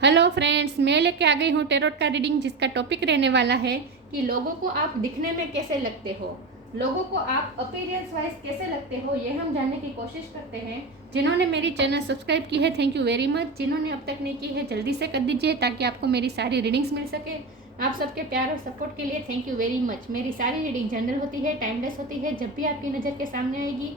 Hello friends, मैं लेके आ गई हूँ टेरोट का रीडिंग, जिसका टॉपिक रहने वाला है कि लोगों को आप दिखने में कैसे लगते हो, लोगों को आप अपीयरेंस वाइज कैसे लगते हो, ये हम जानने की कोशिश करते हैं। जिन्होंने मेरी चैनल सब्सक्राइब की है, थैंक यू वेरी मच। जिन्होंने अब तक नहीं की है, जल्दी से कर दीजिए ताकि आपको मेरी सारी रीडिंग्स मिल सके। आप सबके प्यार और सपोर्ट के लिए थैंक यू वेरी मच। मेरी सारी रीडिंग जनरल होती है, टाइमलेस होती है। जब भी आपकी नज़र के सामने आएगी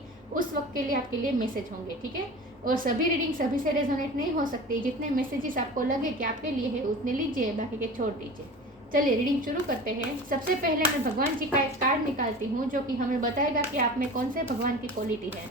उस वक्त के लिए आपके लिए मैसेज होंगे, ठीक है। और सभी रीडिंग सभी से रेजोनेट नहीं हो सकती। जितने मैसेजेस आपको लगे कि आपके लिए है उतने लीजिए, बाकी के छोड़ दीजिए। चलिए रीडिंग शुरू करते हैं। सबसे पहले मैं भगवान जी का एक कार्ड निकालती हूँ जो कि हमें बताएगा कि आप में कौन से भगवान की क्वालिटी है।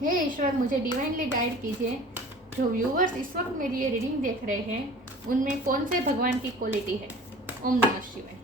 हे ईश्वर, मुझे डिवाइनली गाइड कीजिए। जो व्यूवर्स इस वक्त मेरी ये रीडिंग देख रहे हैं उनमें कौन से भगवान की क्वालिटी है। ओम नमः शिवाय।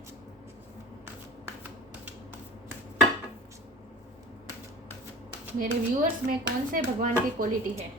मेरे व्यूअर्स में कौन से भगवान की क्वालिटी है।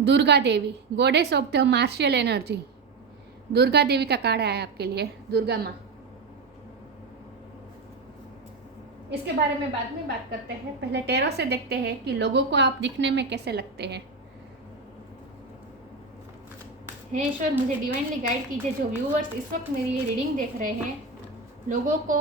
Durga Devi, goddess of the martial energy. Durga Devi का कार्ड आया आपके लिए, दुर्गा माँ। इसके बारे में बाद में बात करते हैं, पहले टैरो से देखते हैं कि लोगों को आप दिखने में कैसे लगते हैं। हे ईश्वर, मुझे डिवाइनली गाइड कीजिए। जो व्यूअर्स इस वक्त मेरी ये रीडिंग देख रहे हैं, लोगों को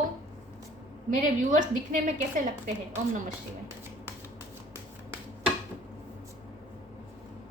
मेरे व्यूअर्स दिखने में कैसे लगते हैं। ओम नमः शिवाय।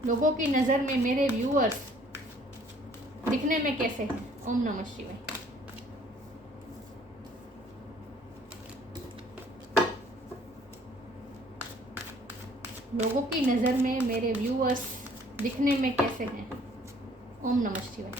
लोगों की नज़र में मेरे व्यूअर्स दिखने में कैसे हैं। ओम नमः शिवाय। लोगों की नज़र में मेरे व्यूअर्स दिखने में कैसे हैं। ओम नमः शिवाय।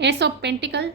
Ace of pentacle,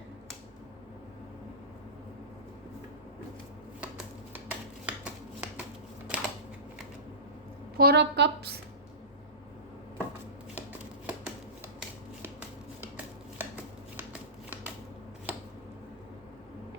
four of cups,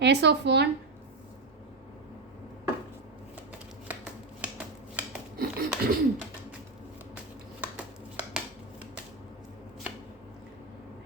ace of wand,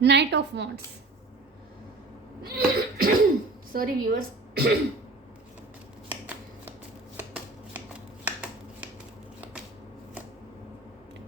knight of wands. Sorry viewers.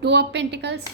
Two of pentacles,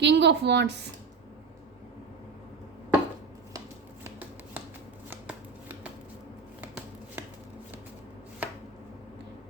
king of wands,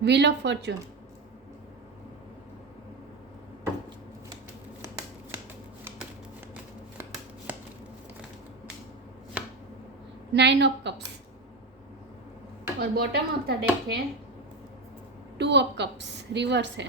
wheel of fortune, nine of cups. और बॉटम ऑफ द डेक है two of cups, reverse है।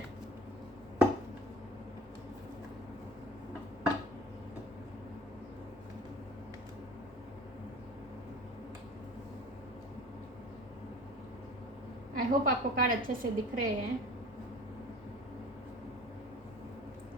I hope आपको card अच्छे से दिख रहे हैं।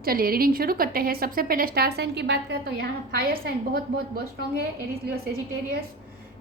चलिए रीडिंग शुरू करते हैं। सबसे पहले स्टार साइन की बात करें तो यहाँ फायर साइन बहुत बहुत बहुत स्ट्रॉन्ग है। एरीज, लियो, सेजिटेरियस।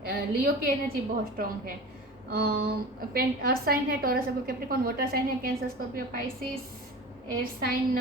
लियो की एनर्जी बहुत स्ट्रॉन्ग है। अर्थ साइन है टॉरस, कैप्रिकॉर्न। वाटर साइन है cancer, Scorpio, Pisces. Air sign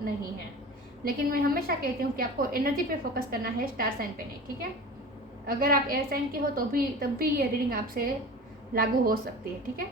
नहीं है। लेकिन मैं हमेशा कहती हूँ कि आपको एनर्जी पे फोकस करना है, स्टार साइन पे नहीं, ठीक है। अगर आप एयर साइन के हो तो भी तब भी ये रीडिंग आपसे लागू हो सकती है, ठीक है।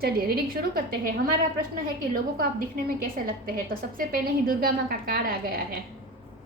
चलिए रीडिंग शुरू करते हैं। हमारा प्रश्न है कि लोगों को आप दिखने में कैसे लगते हैं। तो सबसे पहले ही दुर्गा माँ का कार्ड आ गया है।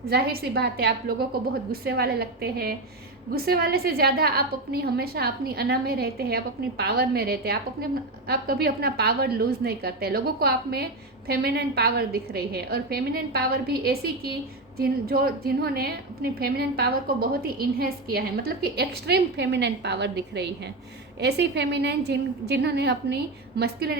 जाहिर सी बात है, आप लोगों को बहुत गुस्से वाले लगते हैं। गुस्से वाले से ज़्यादा आप हमेशा अपनी अना में रहते हैं, आप अपनी पावर में रहते हैं। आप कभी अपना पावर लूज़ नहीं करते। लोगों को आप में फेमिनिन पावर दिख रही है, और फेमिनिन पावर भी ऐसी की जिन्होंने अपनी फेमिनिन पावर को बहुत ही इन्हेंस किया है, मतलब कि एक्सट्रीम फेमिनिन पावर दिख रही है। ऐसी फेमिनिन जिन्होंने अपनी मस्कुलिन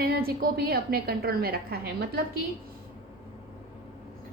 एनर्जी को भी अपने कंट्रोल में रखा है। मतलब कि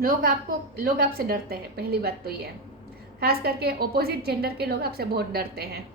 लोग आपसे डरते हैं, पहली बात तो ये है। खास करके ऑपोजिट जेंडर के लोग आपसे बहुत डरते हैं,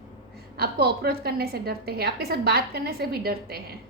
आपको अप्रोच करने से डरते हैं, आपके साथ बात करने से भी डरते हैं।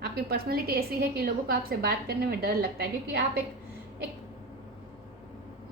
आपकी पर्सनैलिटी ऐसी है कि लोगों को आपसे बात करने में डर लगता है, क्योंकि आप एक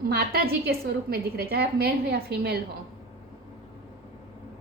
माता जी के स्वरूप में दिख रहे, चाहे आप मेल हो या फीमेल हो,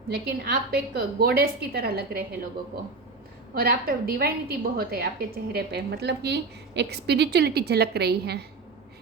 लेकिन आप एक गॉडेस की तरह लग रहे हैं लोगों को। और आप पे डिवाइनिटी बहुत है आपके चेहरे पे, मतलब कि एक स्पिरिचुअलिटी झलक रही है,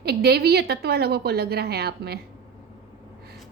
एक देवीय तत्व लोगों को लग रहा है आप में।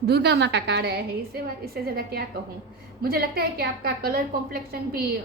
दुर्गा माँ का कार्ड आया है, इससे ज़्यादा क्या कहूँ। मुझे लगता है कि आपका कलर कॉम्प्लेक्शन भी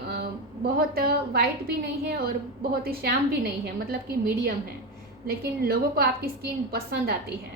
बहुत वाइट भी नहीं है और बहुत ही श्याम भी नहीं है, मतलब कि मीडियम है, लेकिन लोगों को आपकी स्किन पसंद आती है।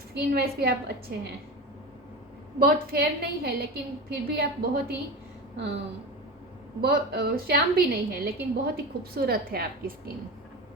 स्किन वाइज भी आप अच्छे हैं, बहुत फेयर नहीं है लेकिन फिर भी आप बहुत ही बहुत श्याम भी नहीं है लेकिन बहुत ही खूबसूरत है आपकी स्किन।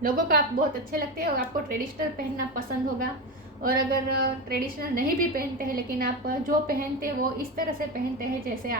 लोगों को आप बहुत अच्छे लगते हैं और आपको ट्रेडिशनल पहनना पसंद होगा। और अगर ट्रेडिशनल नहीं भी पहनते हैं लेकिन आप जो पहनते हैं वो इस तरह से पहनते हैं जैसे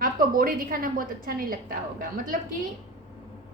आपको बॉडी दिखाना बहुत अच्छा नहीं लगता होगा, मतलब कि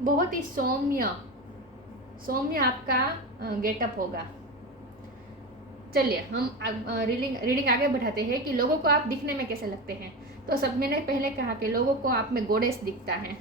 बहुत ही सौम्य आपका गेटअप होगा। चलिए हम रीडिंग आगे बढ़ाते हैं कि लोगों को आप दिखने में कैसे लगते हैं। तो सब मैंने पहले कहा कि लोगों को आप में गॉडेस दिखता है,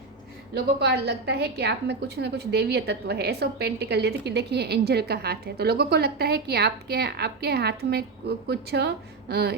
लोगों को लगता है कि आप में कुछ ना कुछ देवीय तत्व है। एस ऑफ पेंटिकल, जैसे कि देखिए एंजल का हाथ है, तो लोगों को लगता है कि आपके हाथ में कुछ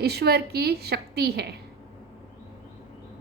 ईश्वर की शक्ति है।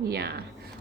या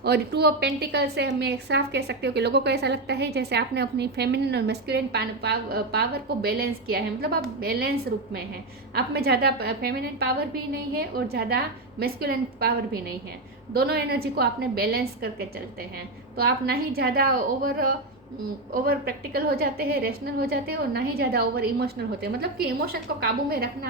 और टू ऑफ पेंटिकल से मैं एक साफ कह सकती हूँ कि लोगों को ऐसा लगता है जैसे आपने अपनी फेमिनिन और मैस्कुलिन पावर को बैलेंस किया है, मतलब आप बैलेंस रूप में हैं। आप में ज़्यादा फेमिनिन पावर भी नहीं है और ज़्यादा मैस्कुलिन पावर भी नहीं है, दोनों एनर्जी को आपने बैलेंस करके चलते हैं। तो आप ना ही ज़्यादा ओवर प्रैक्टिकल हो जाते हैं, रेशनल हो जाते हैं, और ना ही ज़्यादा ओवर इमोशनल होते हैं, मतलब कि इमोशन को काबू में रखना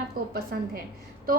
आपको पसंद है। तो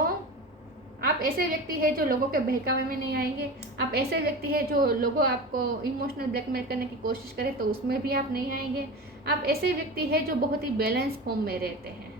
आप ऐसे व्यक्ति है जो लोगों के बहकावे में नहीं आएंगे। आप ऐसे व्यक्ति है जो लोगों आपको इमोशनल ब्लैकमेल करने की कोशिश करें तो उसमें भी आप नहीं आएंगे। आप ऐसे व्यक्ति है जो बहुत ही बैलेंस फॉर्म में रहते हैं।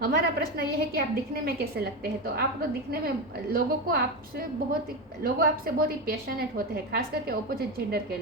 हमारा प्रश्न ये है कि आप दिखने में कैसे लगते हैं। तो आप लोग दिखने में लोग आपसे बहुत ही पैशनेट होते हैं, खास करके ऑपोजिट जेंडर के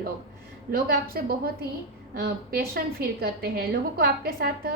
लोग आपसे बहुत ही पैशन फील करते हैं। लोगों को आपके साथ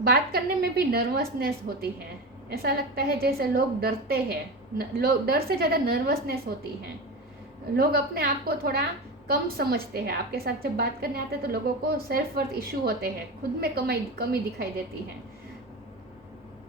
बात करने में भी नर्वसनेस होती है, ऐसा लगता है जैसे लोग डरते हैं, लोग डर से ज़्यादा नर्वसनेस होती है। लोग अपने आप को थोड़ा कम समझते हैं, आपके साथ जब बात करने आते हैं तो लोगों को सेल्फ वर्थ इशू होते हैं, खुद में कमी दिखाई देती है,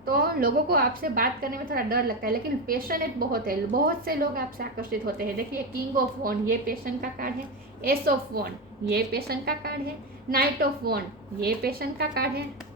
तो लोगों को आपसे बात करने में थोड़ा डर लगता है। लेकिन पैशनेट बहुत है, बहुत से लोग आपसे आकर्षित होते हैं। देखिए किंग ऑफ वॉन्ड, ये पैशन का कार्ड है। एस ऑफ वॉन्ड, ये पैशन का कार्ड है। नाइट ऑफ वॉन्ड, ये पैशन का कार्ड है।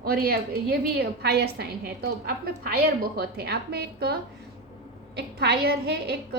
और ये भी फायर साइन है, तो आप में फायर बहुत है, आप में एक फायर है, एक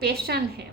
पैशन है।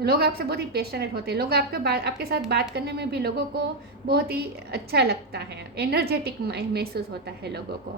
लोग आपसे बहुत ही पैशनेट होते हैं। लोग आपके साथ बात करने में भी लोगों को बहुत ही अच्छा लगता है, एनर्जेटिक महसूस होता है लोगों को।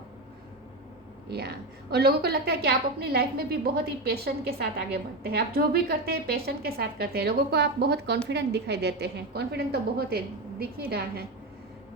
और लोगों को लगता है कि आप अपनी लाइफ में भी बहुत ही पैशन के साथ आगे बढ़ते हैं। आप जो भी करते हैं पैशन के साथ करते हैं। लोगों को आप बहुत कॉन्फिडेंट दिखाई देते हैं। कॉन्फिडेंट तो बहुत है, दिख ही रहा है,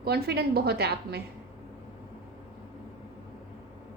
कॉन्फिडेंट बहुत है आप में।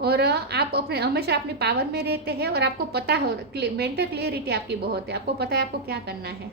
और आप हमेशा अपनी पावर में रहते हैं और आपको पता हो, मेंटल क्लियरिटी आपकी बहुत है, आपको पता है आपको क्या करना है।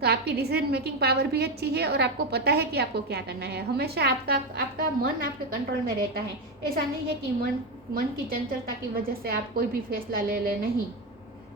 तो आपकी डिसीजन मेकिंग पावर भी अच्छी है और आपको पता है कि आपको क्या करना है। हमेशा आपका मन आपके कंट्रोल में रहता है। ऐसा नहीं है कि मन की चंचलता की वजह से आप कोई भी फैसला ले नहीं।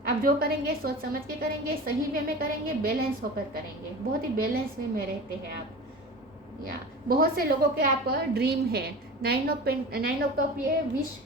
आप जो करेंगे सोच समझ के करेंगे, सही वे में करेंगे, बैलेंस होकर करेंगे। बहुत ही बैलेंस वे में रहते हैं आप। बहुत से लोगों के आप ड्रीम है। नाइन ऑफ कप, ये विश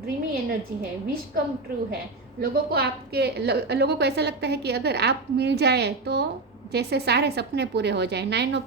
ड्रीमी एनर्जी है, विश कम ट्रू है। लोगों को ऐसा लगता है कि अगर आप मिल जाए तो जैसे सारे सपने पूरे हो जाए, 9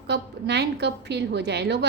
कप फील हो जाए। लोग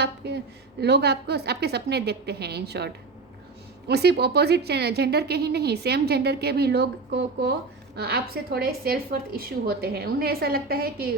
आपको आपके सपने देखते हैं इन शॉर्ट। और सिर्फ अपोजिट जेंडर के ही नहीं, सेम जेंडर के भी लोगों को आपसे थोड़े सेल्फ वर्थ इश्यू होते हैं। उन्हें ऐसा लगता है कि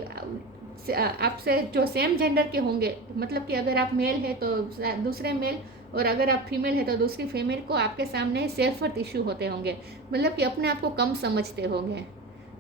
आपसे जो सेम जेंडर के होंगे, मतलब कि अगर आप मेल है तो दूसरे मेल, और अगर आप फीमेल है तो दूसरी फीमेल को आपके सामने सेल्फ वर्थ इश्यू होते होंगे, मतलब कि अपने आप को कम समझते होंगे।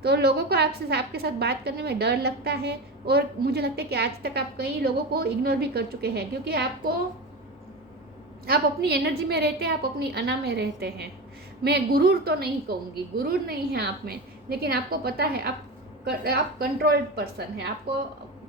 तो लोगों को आपके साथ बात करने में डर लगता है। और मुझे लगता है कि आज तक आप कई लोगों को इग्नोर भी कर चुके हैं, क्योंकि आपको आप अपनी एनर्जी में रहते हैं, आप अपनी अना में रहते हैं। मैं गुरूर तो नहीं कहूँगी, गुरूर नहीं है आप में, लेकिन आपको पता है आप कंट्रोल्ड पर्सन है। आपको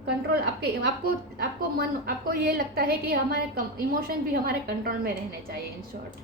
कंट्रोल आपको आपको मन आपको ये लगता है कि हमारे इमोशन भी हमारे कंट्रोल में रहने चाहिए, इन शॉर्ट।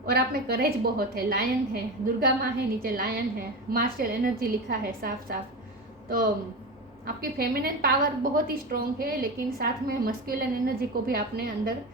और आप में करेज बहुत है, लायन है, दुर्गा माँ है, नीचे लायन है, मार्शल एनर्जी लिखा है साफ साफ। तो आपकी फेमिनिन पावर बहुत ही स्ट्रॉन्ग है, लेकिन साथ में मस्कुलिन एनर्जी को भी आपने अंदर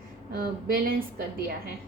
बैलेंस कर दिया है।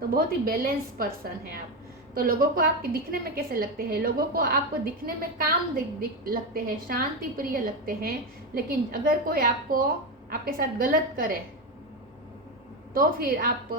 तो बहुत ही बैलेंस पर्सन है आप। तो लोगों को आपके दिखने में कैसे लगते हैं? लोगों को आपको दिखने में काम लगते हैं, शांति प्रिय लगते हैं, लेकिन अगर कोई आपको आपके साथ गलत करे तो फिर आप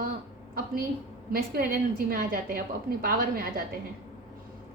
अपनी मैस्कुलिन एनर्जी में आ जाते हैं, आप अपनी पावर में आ जाते हैं।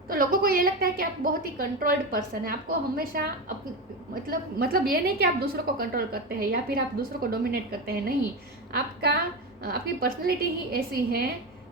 तो लोगों को ये लगता है कि आप बहुत ही कंट्रोल्ड पर्सन है। आपको हमेशा मतलब ये नहीं कि आप दूसरों को कंट्रोल करते हैं या फिर आप दूसरों को डोमिनेट करते हैं, नहीं। आपकी पर्सनैलिटी ही ऐसी है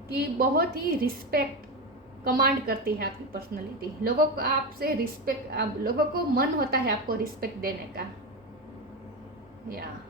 कि बहुत ही रिस्पेक्ट कमांड करती है आपकी पर्सनैलिटी। लोगों को आपसे रिस्पेक्ट, लोगों को मन होता है आपको रिस्पेक्ट देने का। या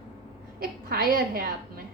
एक फायर है आप में।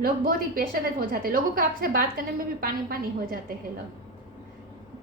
लोग बहुत ही पेशेंट हो जाते हैं, लोगों को आपसे बात करने में भी पानी पानी हो जाते हैं लोग।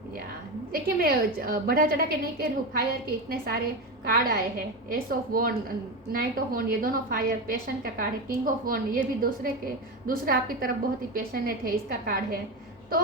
या देखिए, मैं बढ़ा चढ़ा के नहीं कह रही हूँ, फायर के इतने सारे कार्ड आए हैं। Ace of wand, knight of wand, ये दोनों फायर पेशेंट का कार्ड है। किंग ऑफ वॉन, ये भी दूसरा आपकी तरफ बहुत ही पेशेंट है, इसका कार्ड है। तो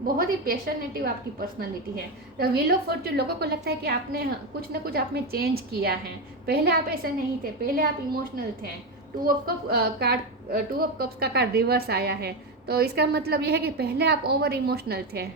बहुत ही पेशेंटिव आपकी पर्सनालिटी है। द व्हील ऑफ फॉर्च्यून, लोगों को लगता है कि आपने कुछ ना कुछ आप में चेंज किया है। पहले आप ऐसे नहीं थे, पहले आप इमोशनल थे। टू ऑफ कप्स का कार्ड रिवर्स आया है, तो इसका मतलब यह है कि पहले आप ओवर इमोशनल थे।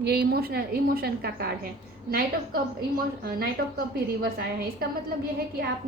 ये इमोशन का कार्ड है। नाइट ऑफ कप भी रिवर्स आया है। इसका मतलब यह है कि आप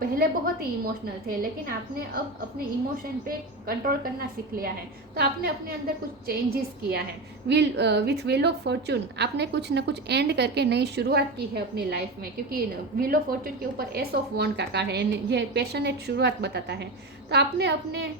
पहले बहुत ही इमोशनल थे, लेकिन आपने अब अपने इमोशन पे कंट्रोल करना सीख लिया है। तो आपने अपने अंदर कुछ चेंजेस किया है। विथ व्हील ऑफ फॉर्च्यून, आपने कुछ ना कुछ एंड करके नई शुरुआत की है अपनी लाइफ में, क्योंकि व्हील ऑफ फॉर्च्यून के ऊपर एस ऑफ वॉन्ड का कार्ड है। ये पैशनेट शुरुआत बताता है। तो आपने अपने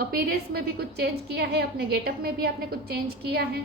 अपीयरेंस में भी कुछ चेंज किया है, अपने गेटअप में भी आपने कुछ चेंज किया है,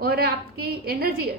और आपकी एनर्जी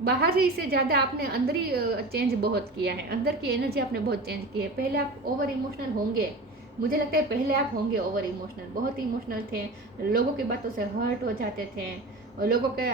बाहर से ज़्यादा आपने अंदर ही चेंज बहुत किया है। अंदर की एनर्जी आपने बहुत चेंज की है। पहले आप ओवर इमोशनल होंगे, मुझे लगता है पहले आप होंगे ओवर इमोशनल, बहुत ही इमोशनल थे, लोगों की बातों से हर्ट हो जाते थे, और लोगों के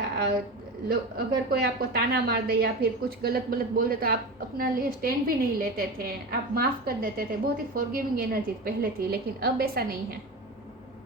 अगर कोई आपको ताना मार दे या फिर कुछ गलत बोल दे तो आप अपना लिए स्टैंड भी नहीं लेते थे, आप माफ़ कर देते थे। बहुत ही फॉरगिविंग एनर्जी पहले थी, लेकिन अब ऐसा नहीं है।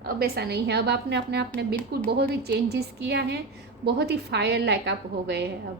अब ऐसा नहीं है। अब आपने बिल्कुल बहुत ही चेंजेस किया है, बहुत ही फायर लाइक आप हो गए हैं अब।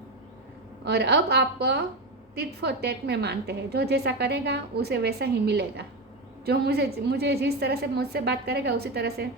और अब आप टिट फॉर टैट में मानते हैं, जो जैसा करेगा उसे वैसा ही मिलेगा। जो मुझे जिस तरह से मुझसे बात करेगा उसी तरह से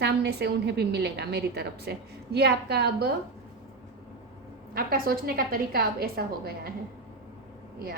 सामने से उन्हें भी मिलेगा मेरी तरफ से। ये आपका सोचने का तरीका अब ऐसा हो गया है। या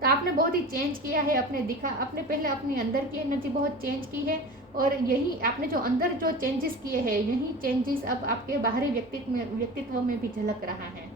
तो आपने बहुत ही चेंज किया है। आपने पहले अपनी अंदर की एनर्जी बहुत चेंज की है, और यही आपने जो अंदर जो चेंजेस किए हैं, यही चेंजेस अब आपके बाहरी व्यक्तित्व में भी झलक रहा है।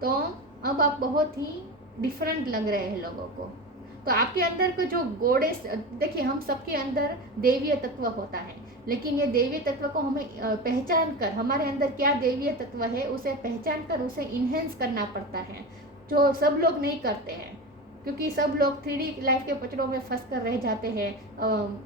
तो अब आप बहुत ही डिफरेंट लग रहे हैं लोगों को। तो आपके अंदर का जो गॉडेस, देखिए हम सबके अंदर देवीय तत्व होता है, लेकिन ये देवीय तत्व को हमें पहचान कर, हमारे अंदर क्या देवीय तत्व है उसे पहचान कर उसे इन्हेंस करना पड़ता है, जो सब लोग नहीं करते हैं। क्योंकि सब लोग 3D लाइफ के पचड़ों में फंस कर रह जाते हैं।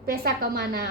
पैसा कमाना,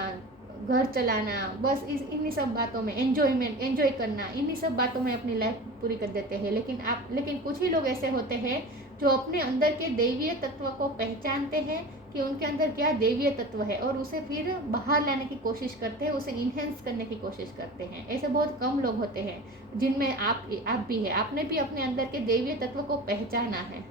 घर चलाना, बस इन्हीं सब बातों में एंजॉय करना, इन्हीं सब बातों में अपनी लाइफ पूरी कर देते हैं। लेकिन कुछ ही लोग ऐसे होते हैं जो अपने अंदर के दैवीय तत्व को पहचानते हैं कि उनके अंदर क्या दैवीय तत्व है, और उसे फिर बाहर लाने की कोशिश करते हैं, उसे इन्हेंस करने की कोशिश करते हैं। ऐसे बहुत कम लोग होते हैं, जिनमें आप भी है। आपने भी अपने अंदर के दैवीय तत्व को पहचाना है,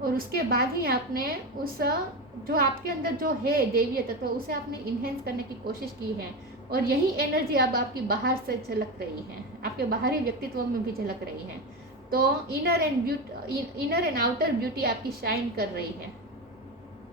और उसके बाद ही आपने जो आपके अंदर जो है देवीय तत्व, उसे आपने इन्हेंस करने की कोशिश की है। और यही एनर्जी अब आपकी बाहर से झलक रही है, आपके बाहरी व्यक्तित्व में भी झलक रही है। तो इनर एंड आउटर ब्यूटी आपकी शाइन कर रही है।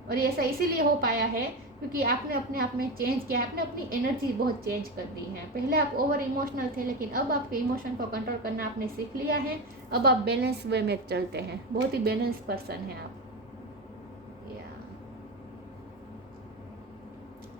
और ये ऐसा इसीलिए हो पाया है क्योंकि आपने अपने आप में चेंज किया, आपने अपनी एनर्जी बहुत चेंज कर दी है। पहले आप ओवर इमोशनल थे, लेकिन अब आपके इमोशन को कंट्रोल करना आपने सीख लिया है। अब आप बैलेंस वे में चलते हैं, बहुत ही बैलेंस पर्सन है आप।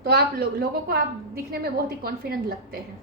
तो आप लोगों को आप दिखने में बहुत ही कॉन्फिडेंट लगते हैं,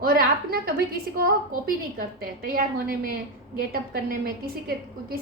और आप ना कभी किसी को कॉपी नहीं करते, तैयार होने में, गेटअप करने में किसी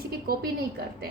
की कॉपी नहीं करते।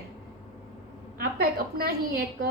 आपका एक अपना ही एक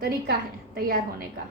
तरीका है तैयार होने का,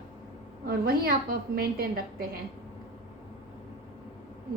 और वही आप मेंटेन रखते हैं।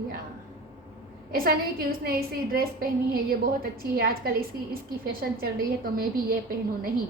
या ऐसा नहीं कि उसने ऐसी ड्रेस पहनी है, ये बहुत अच्छी है, आजकल इसकी फैशन चल रही है तो मैं भी ये पहनूं, नहीं।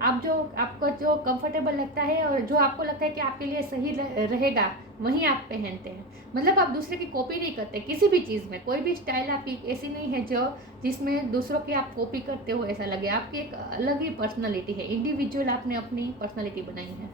आप जो आपको जो कंफर्टेबल लगता है और जो आपको लगता है कि आपके लिए सही रहेगा वही आप पहनते हैं। मतलब आप दूसरे की कॉपी नहीं करते किसी भी चीज़ में। कोई भी स्टाइल आपकी ऐसी नहीं है जो जिसमें दूसरों की आप कॉपी करते हो ऐसा लगे। आपकी एक अलग ही पर्सनालिटी है, इंडिविजुअल आपने अपनी पर्सनालिटी बनाई है।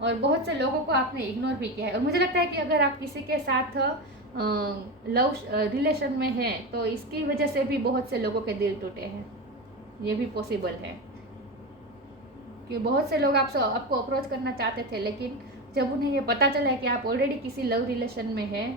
और बहुत से लोगों को आपने इग्नोर भी किया है। और मुझे लगता है कि अगर आप किसी के साथ लव रिलेशन में हैं तो इसकी वजह से भी बहुत से लोगों के दिल टूटे हैं, ये भी पॉसिबल है। कि बहुत से लोग आपको अप्रोच करना चाहते थे, लेकिन जब उन्हें ये पता चला है कि आप ऑलरेडी किसी लव रिलेशन में हैं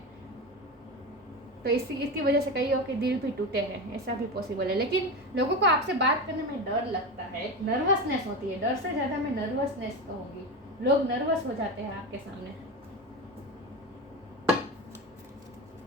तो इसकी वजह से कईयों के दिल भी टूटे हैं, ऐसा भी पॉसिबल है। लेकिन लोगों को आपसे बात करने में डर लगता है, नर्वसनेस होती है। डर से ज़्यादा मैं नर्वसनेस कहूँगी, लोग नर्वस हो जाते हैं आपके सामने।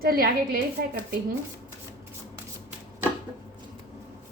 चलिए आगे क्लेरिफाई करती हूँ।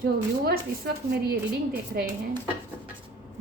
जो व्यूअर्स इस वक्त मेरी ये रीडिंग देख रहे हैं,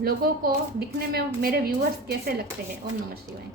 लोगों को दिखने में मेरे व्यूअर्स कैसे लगते हैं? ओम नमः शिवाय।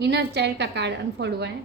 इनर चाइल्ड का कार्ड अनफोल्ड हुआ है।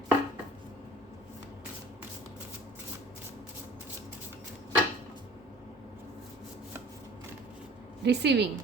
रिसीविंग,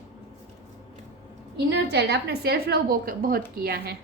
इनर चाइल्ड, आपने सेल्फ लव बहुत किया है।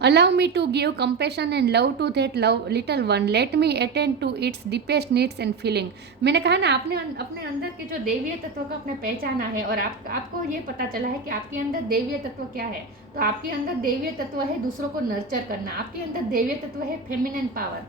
Allow me to give compassion and love to that love little one, let me attend to its deepest needs and feeling. मैंने कहा ना, आपने अपने अंदर के जो देवीय तत्व को आपने पहचाना है और आपको ये पता चला है कि आपके अंदर देवीय तत्व क्या है। तो आपके अंदर देवीय तत्व है दूसरों को नर्चर करना, आपके अंदर देवीय तत्व है फेमिनिन पावर।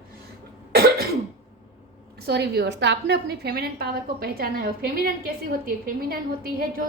सॉरी व्यूअर्स, तो आपने अपनी फेमिनिन पावर को पहचाना है। और फेमिनिन कैसी होती है? फेमिनिन होती है जो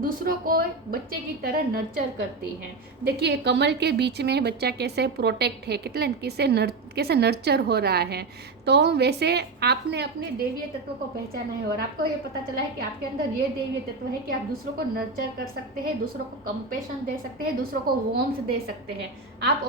दूसरों को बच्चे की तरह नर्चर करती है। देखिए कमल के बीच में बच्चा कैसे प्रोटेक्ट है, कैसे नर्चर हो रहा है। तो वैसे आपने अपने देवीय तत्व को पहचाना है और आपको ये पता चला है कि आपके अंदर ये देवीय तत्व है कि आप दूसरों को नर्चर कर सकते हैं, दूसरों को कंपेशन दे सकते हैं, दूसरों को वार्मथ दे सकते हैं। आप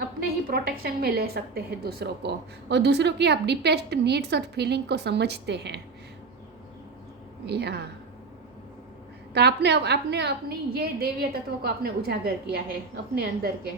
अपने ही प्रोटेक्शन में ले सकते हैं दूसरों को, और दूसरों की आप डीपेस्ट नीड्स और फीलिंग को समझते हैं। या तो आपने अपनी ये देवीय तत्व को आपने उजागर किया है अपने अंदर के,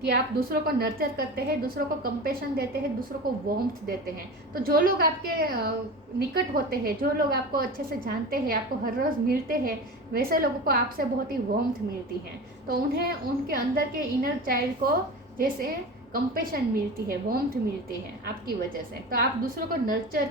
कि आप दूसरों को नर्चर करते हैं, दूसरों को कंपेशन देते हैं, दूसरों को वार्मथ देते हैं। तो जो लोग आपके निकट होते हैं, जो लोग आपको अच्छे से जानते हैं, आपको हर रोज़ मिलते हैं, वैसे लोगों को आपसे बहुत ही वार्मथ मिलती है। तो उन्हें उनके अंदर के इनर चाइल्ड को जैसे कंपेशन मिलती है, वार्मथ मिलती है आपकी वजह से। तो आप दूसरों को नर्चर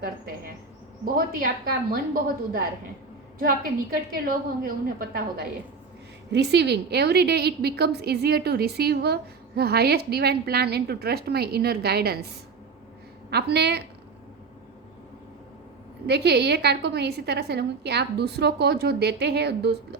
करते हैं। बहुत ही आपका मन बहुत उदार है। जो आपके निकट के लोग होंगे उन्हें पता होगा ये। Receiving, every day it becomes easier to receive the highest divine plan and to trust my inner guidance. आपने देखिए ये कार्ड को मैं इसी तरह से लूँगी कि आप दूसरों को जो देते हैं,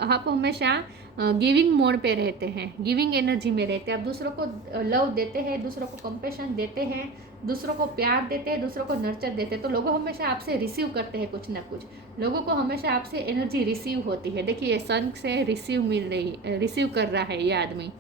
आप हमेशा गिविंग मोड पे रहते हैं, गिविंग एनर्जी में रहते हैं। आप दूसरों को लव देते हैं, दूसरों को कंपेशन देते हैं, दूसरों को प्यार देते हैं, दूसरों को नर्चर देते हैं। तो लोग हमेशा आपसे रिसीव करते हैं कुछ ना कुछ। लोगों को हमेशा आपसे एनर्जी रिसीव होती है। देखिए सन से रिसीव कर रहा है ये आदमी,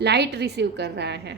लाइट रिसीव कर रहा है।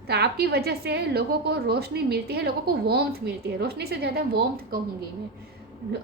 तो आपकी वजह से लोगों को रोशनी मिलती है, लोगों को वार्मथ मिलती है। रोशनी से ज़्यादा वार्मथ कहूँगी मैं,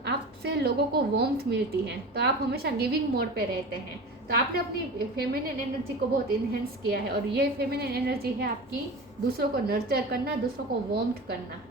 आपसे लोगों को वार्मथ मिलती है। तो आप हमेशा गिविंग मोड पे रहते हैं। तो आपने अपनी फेमिनिन एनर्जी को बहुत इन्हेंस किया है, और ये फेमिनिन एनर्जी है आपकी दूसरों को नर्चर करना, दूसरों को वार्मथ करना।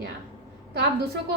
या तो आप दूसरों को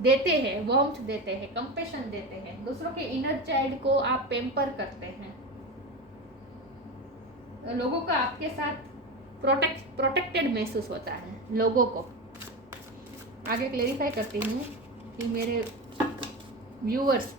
देते हैं, वार्मथ देते हैं, कंपेशन देते हैं, दूसरों के इनर चाइल्ड को आप पेम्पर करते हैं। तो लोगों को आपके साथ प्रोटेक्टेड महसूस होता है लोगों को। आगे क्लेरिफाई करती हूँ कि मेरे व्यूअर्स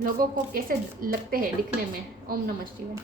लोगों को कैसे लगते हैं दिखने में। ओम नमः शिवाय।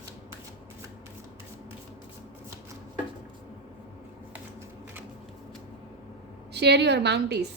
Share your bounties,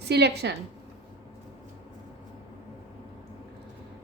selection,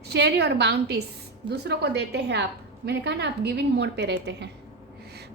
share your bounties, दूसरों को देते हैं आप। मैंने कहा ना आप गिविंग मोड पे रहते हैं।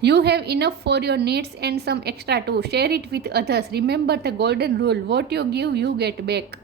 You have enough for your needs and some extra to share it with others. Remember the golden rule, what you give you get back.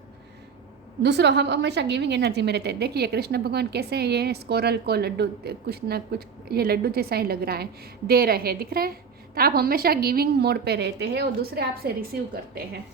दूसरों हम हमेशा गिविंग एनर्जी में रहते हैं। देखिए कृष्ण भगवान कैसे ये स्कोरल को लड्डू, कुछ ना कुछ ये लड्डू जैसा ही लग रहा है, दे रहे हैं, दिख रहा है। तो आप हमेशा गिविंग मोड पे रहते हैं और दूसरे आपसे रिसीव करते हैं।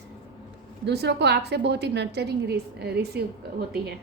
दूसरों को आपसे बहुत ही नर्चरिंग रिसीव होती है,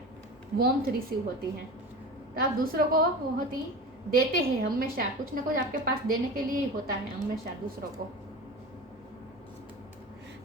वार्मथ रिसीव होती है। तो आप दूसरों को बहुत ही देते हैं, हमेशा कुछ ना कुछ आपके पास देने के लिए ही होता है हमेशा दूसरों को।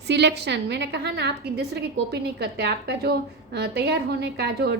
सिलेक्शन, मैंने कहा ना, आप दूसरे की कॉपी नहीं करते। आपका जो तैयार होने का जो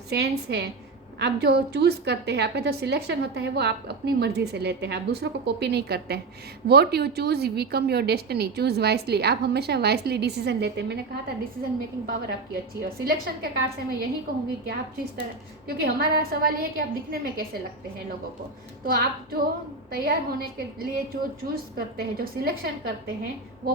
सेंस है, आप जो चूज़ करते हैं, आपका जो सिलेक्शन होता है वो आप अपनी मर्जी से लेते हैं, आप दूसरों को कॉपी नहीं करते हैं। What you choose become your destiny, choose wisely, आप हमेशा वाइसली डिसीजन लेते हैं। मैंने कहा था डिसीजन मेकिंग पावर आपकी अच्छी है। और सिलेक्शन के कार्ड से मैं यही कहूँगी कि आप जिस तरह, क्योंकि हमारा सवाल ये है कि आप दिखने में कैसे लगते हैं लोगों को, तो आप जो तैयार होने के लिए जो चूज़ करते हैं, जो सिलेक्शन करते हैं, वो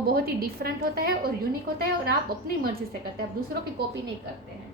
बहुत ही डिफरेंट होता है और यूनिक होता है और आप अपनी मर्जी से करते हैं, आप दूसरों की कॉपी नहीं करते हैं।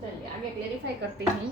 चलिए आगे क्लेरिफाई करती हूँ।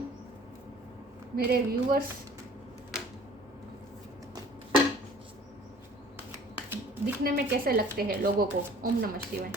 मेरे व्यूअर्स दिखने में कैसे लगते हैं लोगों को। ओम नमः शिवाय।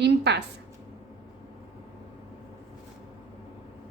इम्पास,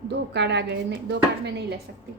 2 कार्ड आ गए, 2 कार्ड में नहीं ले सकती।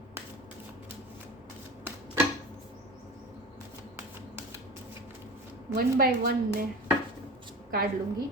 वन बाय वन ने कार्ड लूंगी।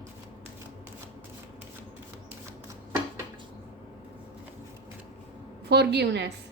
Forgiveness,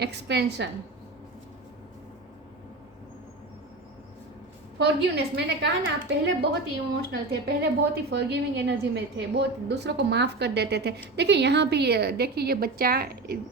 expansion, forgiveness. मैंने कहा ना, आप पहले बहुत ही इमोशनल थे, पहले बहुत ही फॉरगिविंग एनर्जी में थे, बहुत दूसरों को माफ़ कर देते थे। देखिए यहाँ भी देखिए ये बच्चा,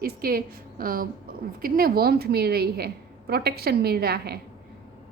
इसके कितने वार्मथ मिल रही है, प्रोटेक्शन मिल रहा है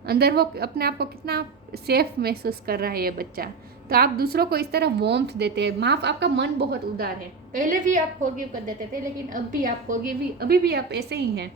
अंदर, वो अपने आप को कितना सेफ महसूस कर रहा है ये बच्चा। तो आप दूसरों को इस तरह वार्मथ देते हैं, माफ़, आपका मन बहुत उदार है। पहले भी आप फॉरगिव कर देते थे, लेकिन अब भी आप फॉरगिव, अभी भी आप ऐसे ही हैं।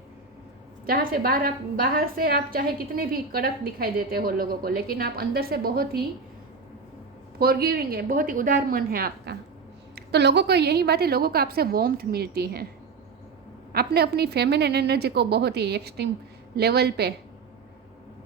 जहाँ से बाहर से आप चाहे कितने भी कड़क दिखाई देते हो लोगों को, लेकिन आप अंदर से बहुत ही फॉरगिविंग है, बहुत ही उदार मन है आपका। तो लोगों को यही बात है, लोगों को आपसे वार्मथ मिलती है। आपने अपनी फेमिनिन एनर्जी को बहुत ही एक्सट्रीम लेवल पे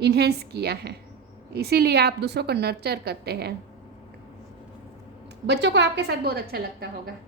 इन्हेंस किया है, इसीलिए आप दूसरों को नर्चर करते हैं। बच्चों को आपके साथ बहुत अच्छा लगता होगा,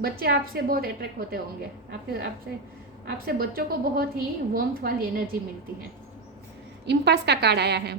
बच्चे आपसे बहुत अट्रैक्ट होते होंगे, आपसे बच्चों को बहुत ही वार्मथ वाली एनर्जी मिलती है। इम्पास का कार्ड आया है।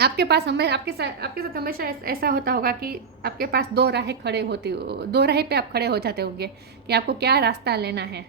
आपके पास आपके साथ हमेशा ऐसा होता होगा कि आपके पास 2 राहें खड़े होती हो, 2 राहें पे आप खड़े हो जाते होंगे कि आपको क्या रास्ता लेना है।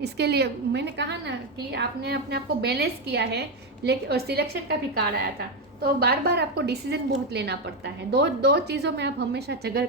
इसके लिए मैंने कहा ना कि आपने अपने आप को बैलेंस किया है, लेकिन और सिलेक्शन का भी कार्ड आया था। तो बार बार आपको डिसीजन बहुत लेना पड़ता है, दो चीज़ों में आप हमेशा झगड़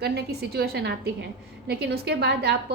करने की सिचुएशन आती है, लेकिन उसके बाद आप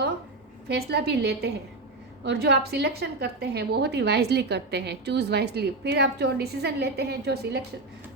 फैसला भी लेते हैं। और जो आप सिलेक्शन करते हैं वो बहुत ही वाइजली करते हैं, चूज़ वाइजली। फिर आप जो डिसीजन लेते हैं,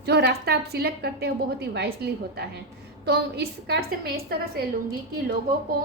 जो रास्ता आप सिलेक्ट करते हैं, बहुत ही वाइजली होता है। तो इस कार्ड से मैं इस तरह से लूँगी कि लोगों को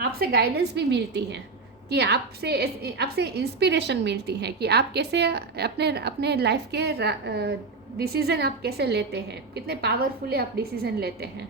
आपसे गाइडेंस भी मिलती है, कि आपसे इंस्पिरेशन मिलती है कि आप कैसे अपने लाइफ के डिसीज़न आप कैसे लेते हैं, कितने पावरफुली आप डिसीज़न लेते हैं।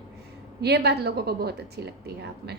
ये बात लोगों को बहुत अच्छी लगती है आप में,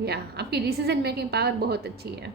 या आपकी डिसीजन मेकिंग पावर बहुत अच्छी है।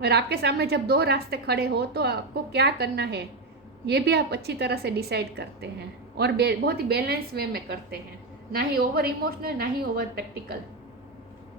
और आपके सामने जब 2 रास्ते खड़े हो तो आपको क्या करना है ये भी आप अच्छी तरह से डिसाइड करते हैं, और बहुत ही बैलेंस वे में करते हैं, ना ही ओवर इमोशनल ना ही ओवर प्रैक्टिकल।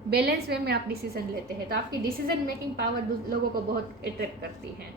बैलेंस वे में आप डिसीजन लेते हैं, तो आपकी डिसीजन मेकिंग पावर लोगों को बहुत अट्रैक्ट करती है।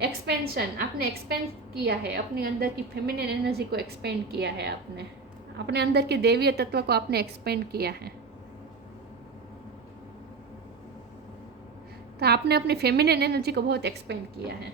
एक्सपेंशन, आपने एक्सपेंड किया है, अपने अंदर की फेमिनिन एनर्जी को एक्सपेंड किया है, आपने अपने अंदर के देवीय तत्व को आपने एक्सपेंड किया है। तो आपने अपनी फेमिनिन एनर्जी को बहुत एक्सपेंड किया है,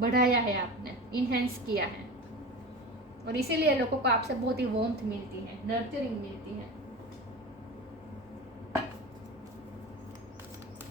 बढ़ाया है, आपने इनहेंस किया है, और इसीलिए लोगों को आपसे बहुत ही वार्मथ मिलती है, नर्चरिंग मिलती है।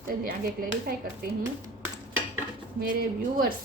चलिए आगे क्लेरिफाई करती हूँ। मेरे व्यूअर्स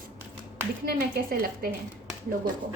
दिखने में कैसे लगते हैं लोगों को।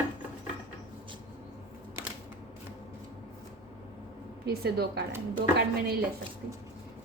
फिर से 2 कार्ड आए, 2 कार्ड में नहीं ले सकती,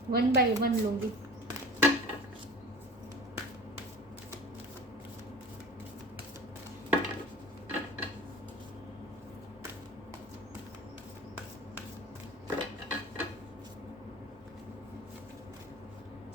1 बाय 1 लूँगी।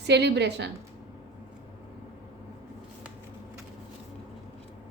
Celebration,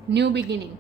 new beginning.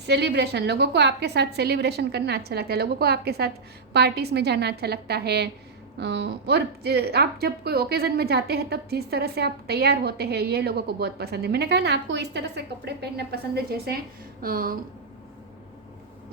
सेलिब्रेशन, लोगों को आपके साथ सेलिब्रेशन करना अच्छा लगता है, लोगों को आपके साथ पार्टीज में जाना अच्छा लगता है। और आप जब कोई ओकेजन में जाते हैं तब जिस तरह से आप तैयार होते हैं ये लोगों को बहुत पसंद है। मैंने कहा ना आपको इस तरह से कपड़े पहनना पसंद है जैसे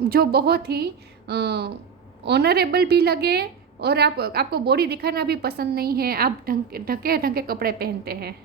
जो बहुत ही ऑनरेबल भी लगे, और आपको बॉडी दिखाना भी पसंद नहीं है, आप ढके ढके कपड़े पहनते हैं।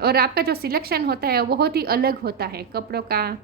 और आपका जो सिलेक्शन होता है वो बहुत ही अलग होता है, कपड़ों का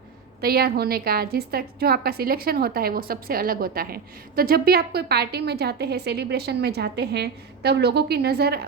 तैयार होने का जिस तक जो आपका सिलेक्शन होता है वो सबसे अलग होता है। तो जब भी आप कोई पार्टी में जाते हैं, सेलिब्रेशन में जाते हैं, तब लोगों की नज़र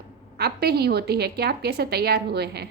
आप पे ही होती है कि आप कैसे तैयार हुए हैं।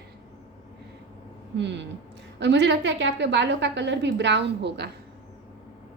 और मुझे लगता है कि आपके बालों का कलर भी ब्राउन होगा,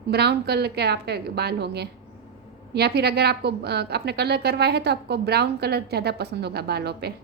ब्राउन कलर के आपके बाल होंगे, या फिर अगर आपको अपने कलर करवाए है तो आपको ब्राउन कलर ज़्यादा पसंद होगा बालों पे।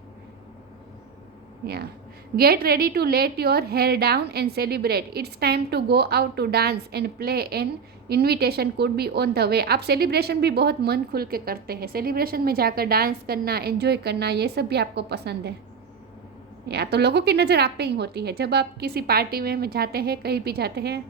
Get ready to let your hair down and celebrate. It's time to go out to dance and play. An invitation could be on the way. आप सेलिब्रेशन भी बहुत मन खुल के करते हैं, सेलिब्रेशन में जाकर डांस करना, एंजॉय करना, ये सब भी आपको पसंद है। तो लोगों की नज़र आप पे ही होती है जब आप किसी पार्टी में जाते हैं, कहीं भी जाते हैं।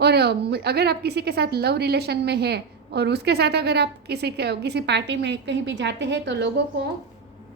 और अगर आप किसी के साथ लव रिलेशन में है और उसके साथ अगर आप किसी पार्टी में कहीं भी जाते हैं तो लोगों को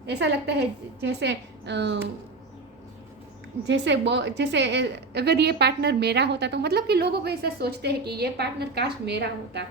ऐसा लगता है जैसे जैसे अगर ये पार्टनर मेरा होता तो, मतलब कि लोगों को ऐसा सोचते हैं कि ये पार्टनर काश मेरा होता।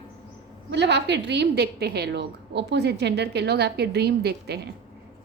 मतलब आपके ड्रीम देखते हैं लोग, ऑपोजिट जेंडर के लोग आपके ड्रीम देखते हैं,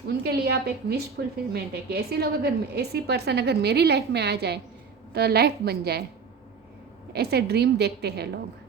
उनके लिए आप एक विश फुलफिलमेंट है कि ऐसी पर्सन अगर मेरी लाइफ में आ जाए तो लाइफ बन जाए, ऐसे ड्रीम देखते हैं लोग।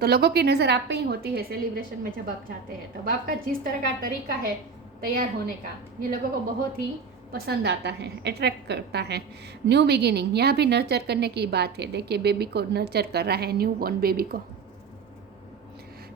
तो लोगों की नज़र आप पे ही होती है सेलिब्रेशन में जब आप जाते हैं, तब आपका जिस तरह का तरीका है तैयार होने का ये लोगों को बहुत ही पसंद आता है, अट्रैक्ट करता है। न्यू बिगिनिंग, यहाँ भी नर्चर करने की बात है। देखिए बेबी को नर्चर कर रहा है, न्यू बॉर्न बेबी को।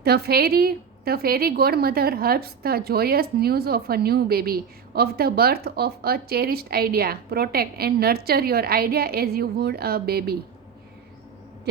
The fairy godmother heralds the joyous news of a new baby, of the birth of a cherished idea, protect and nurture your idea as you would a baby.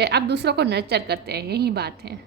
आप दूसरों को nurture करते हैं, यही बात है।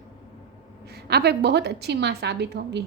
आप एक बहुत अच्छी माँ साबित होंगी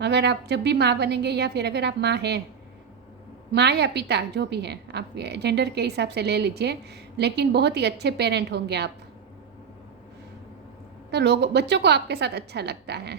अगर आप जब भी माँ बनेंगे, या फिर अगर आप माँ हैं, माँ या पिता जो भी हैं, आप जेंडर के हिसाब से ले लीजिए, लेकिन बहुत ही अच्छे पेरेंट होंगे आप। तो बच्चों को आपके साथ अच्छा लगता है।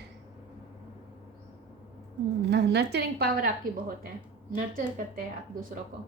नर्चरिंग पावर आपकी बहुत है, नर्चर करते हैं आप दूसरों को।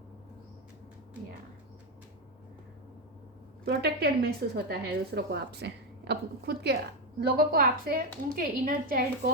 प्रोटेक्टेड महसूस होता है दूसरों को आपसे, अब खुद के लोगों को आपसे, उनके इनर चाइल्ड को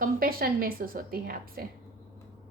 कंपैशन महसूस होती है आपसे,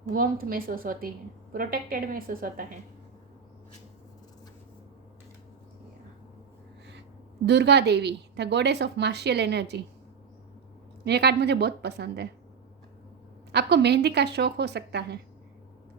वार्मथ महसूस होती है, प्रोटेक्टेड महसूस होता है। Durga Devi, the goddess of martial energy, ये कार्ड मुझे बहुत पसंद है। आपको मेहंदी का शौक हो सकता है,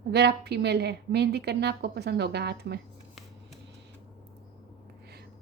अगर आप फीमेल है मेहंदी करना आपको पसंद होगा हाथ में।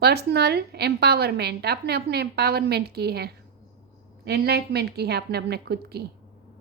पर्सनल एम्पावरमेंट, आपने अपने एम्पावरमेंट की है, एनलाइटमेंट की है आपने अपने खुद की।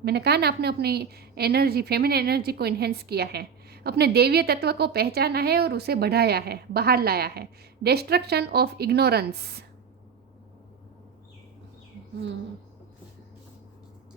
मैंने कहा ना, आपने अपनी एनर्जी, फेमिनिन एनर्जी को इन्हेंस किया है, अपने देवीय तत्व को पहचाना है और उसे बढ़ाया है, बाहर लाया है। Destruction of ignorance,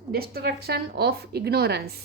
destruction of ignorance,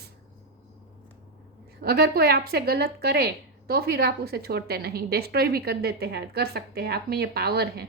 अगर कोई आपसे गलत करे तो फिर आप उसे छोड़ते नहीं, डिस्ट्रॉय भी कर देते हैं, कर सकते हैं, आप में ये पावर है।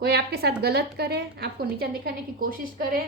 कोई आपके साथ गलत करे, आपको नीचा दिखाने की कोशिश करे,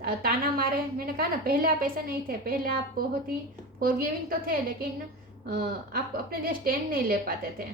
ताना मारे, मैंने कहा ना पहले आप ऐसे नहीं थे, पहले आप बहुत ही फॉरगिविंग तो थे, लेकिन आप अपने लिए स्टैंड नहीं ले पाते थे।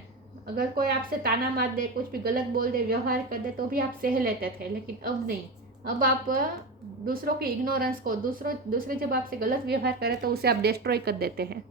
अगर कोई आपसे ताना मार दे, कुछ भी गलत बोल दे, व्यवहार कर दे, तो भी आप सह लेते थे, लेकिन अब नहीं। अब आप दूसरों की इग्नोरेंस को, दूसरे जब आपसे गलत व्यवहार करे तो उसे आप डिस्ट्रॉय कर देते हैं।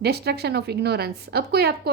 डिस्ट्रक्शन ऑफ इग्नोरेंस, अब कोई आपको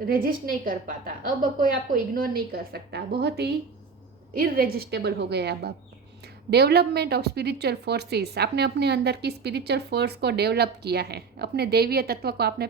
रेजिस्ट नहीं कर पाता, अब कोई आपको इग्नोर नहीं कर सकता, बहुत ही इररेजिस्टेबल हो गए अब आप। डेवलपमेंट ऑफ स्पिरिचुअल फोर्सेस, आपने अपने अंदर की स्पिरिचुअल फोर्स को डेवलप किया है, अपने देवीय तत्व को आपने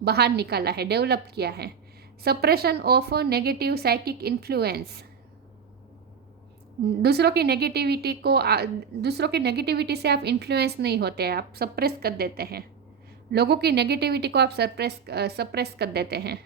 बाहर निकाला है, डेवलप किया है। Suppression of negative psychic influence, दूसरों की नेगेटिविटी से आप इन्फ्लुएंस नहीं होते हैं, आप सप्रेस कर देते हैं। लोगों की नेगेटिविटी को आप सप्रेस कर देते हैं।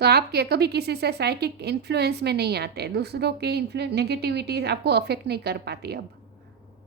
तो आप कभी किसी से साइकिक इन्फ्लुएंस में नहीं आते, दूसरों की नेगेटिविटी आपको अफेक्ट नहीं कर पाती अब,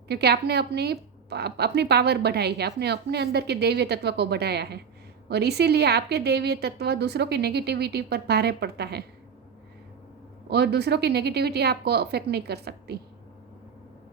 क्योंकि आपने अपनी पावर बढ़ाई है, आपने अपने अंदर के दैवीय तत्व को बढ़ाया है, और इसीलिए आपके दैवीय तत्व दूसरों की नेगेटिविटी पर भारे पड़ता है, और दूसरों की नेगेटिविटी आपको अफेक्ट नहीं कर सकती।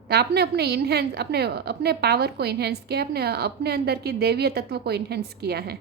तो आपने अपने पावर को इन्हेंस किया, अपने अंदर की दैवीय तत्व को इन्हेंस किया है,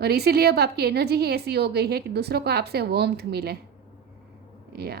और इसीलिए अब आपकी एनर्जी ही ऐसी हो गई है कि दूसरों को आपसे वार्मथ मिले। या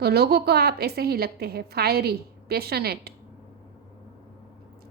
तो लोगों को आप ऐसे ही लगते हैं, फायरी, पैशनेट,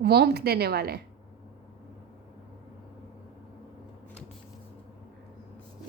वार्मथ देने वाले।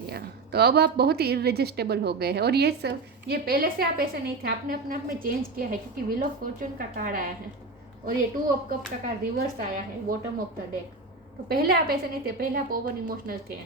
या तो अब आप बहुत ही इररेजिस्टेबल हो गए हैं, और ये पहले से आप ऐसे नहीं थे, आपने अपने आप में चेंज किया है, क्योंकि व्हील ऑफ फॉर्चून का कार्ड आया है और ये 2 ऑफ कप का कार्ड रिवर्स आया है बॉटम ऑफ द डेक। तो पहले आप ऐसे नहीं थे, पहले आप ओवर इमोशनल थे,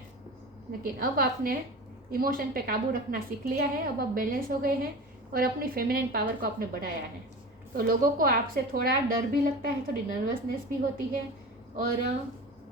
लेकिन अब आपने इमोशन पे काबू रखना सीख लिया है, अब आप बैलेंस हो गए हैं और अपनी फेमिनिन पावर को आपने बढ़ाया है। तो लोगों को आपसे थोड़ा डर भी लगता है, थोड़ी नर्वसनेस भी होती है, और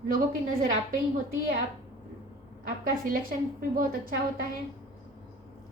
लोगों की नज़र आप पे ही होती है। आपका सिलेक्शन भी बहुत अच्छा होता है,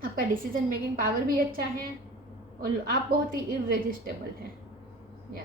आपका डिसीजन मेकिंग पावर भी अच्छा है, और आप बहुत ही इररेजिस्टेबल हैं। या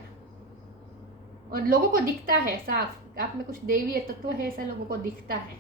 और लोगों को दिखता है साफ, आप में कुछ दैवीय तत्व है, ऐसा लोगों को दिखता है।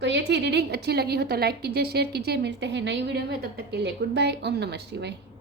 तो ये थी रीडिंग, अच्छी लगी हो तो लाइक कीजिए, शेयर कीजिए, मिलते हैं नई वीडियो में, तब तक के लिए गुड बाय, ओम नमः शिवाय।